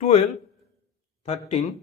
12, 13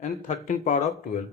and 13 power of 12.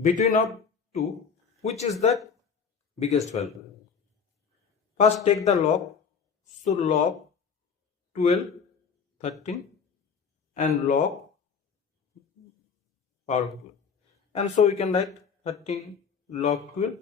Between of two, which is the biggest value? First take the log. So log 12, 13 and log power of 12. And so we can write 13 log 12,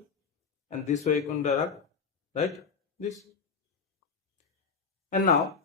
and this way you can write this. And now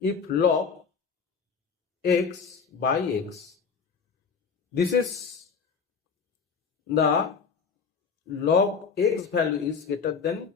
if log x by x, this is the log x value is greater than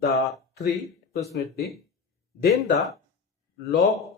the 3 approximately, then the log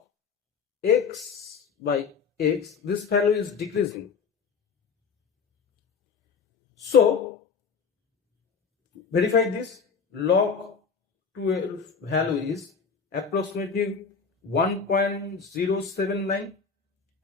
x by x, this value is decreasing. So verify this. Log 12 value is approximately 1.079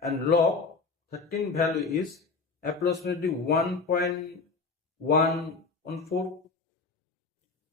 and log 13 value is approximately 1.114.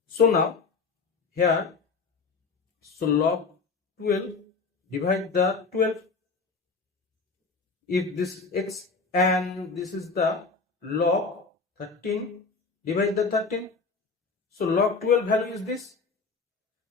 So now here, so log 12 divide the 12. If this x and this is the log 13, divide the 13. So log 12 value is this.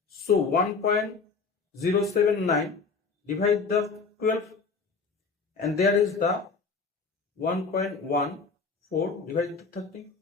So 1.079 divide the 12, and there is the 1.14 divide the 13.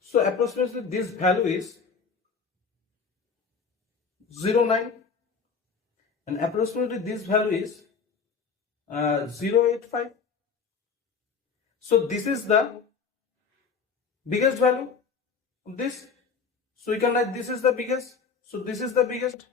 So approximately this value is 0.9 and approximately this value is 0.85. So this is the biggest value of this. So you can write this is the biggest. So this is the biggest.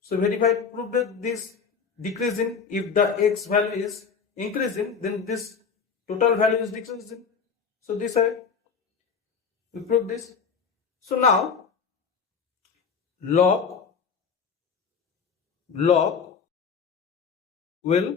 So verify, prove that this decreasing. If the x value is increasing, then this total value is decreasing. So this way we prove this. So now log 12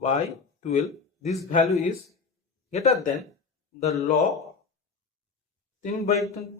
by 12, this value is greater than the log 10 by 10.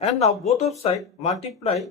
And now both of sides multiply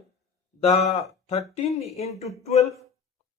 the 13 into 12,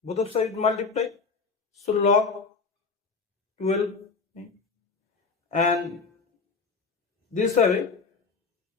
both of sides multiply. So log 12, and this way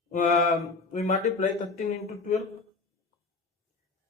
we multiply 13 into 12,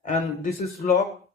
and this is log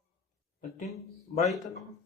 13 by 13.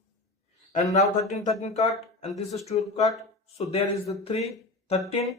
And now 13 cut, and this is 12 cut. So there is the 13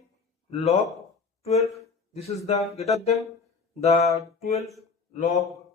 log 12. This is the greater than the 12 log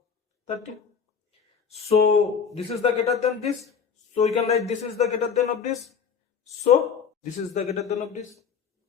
13. So this is the greater than this. So you can write this is the greater than of this. So this is the greater than of this.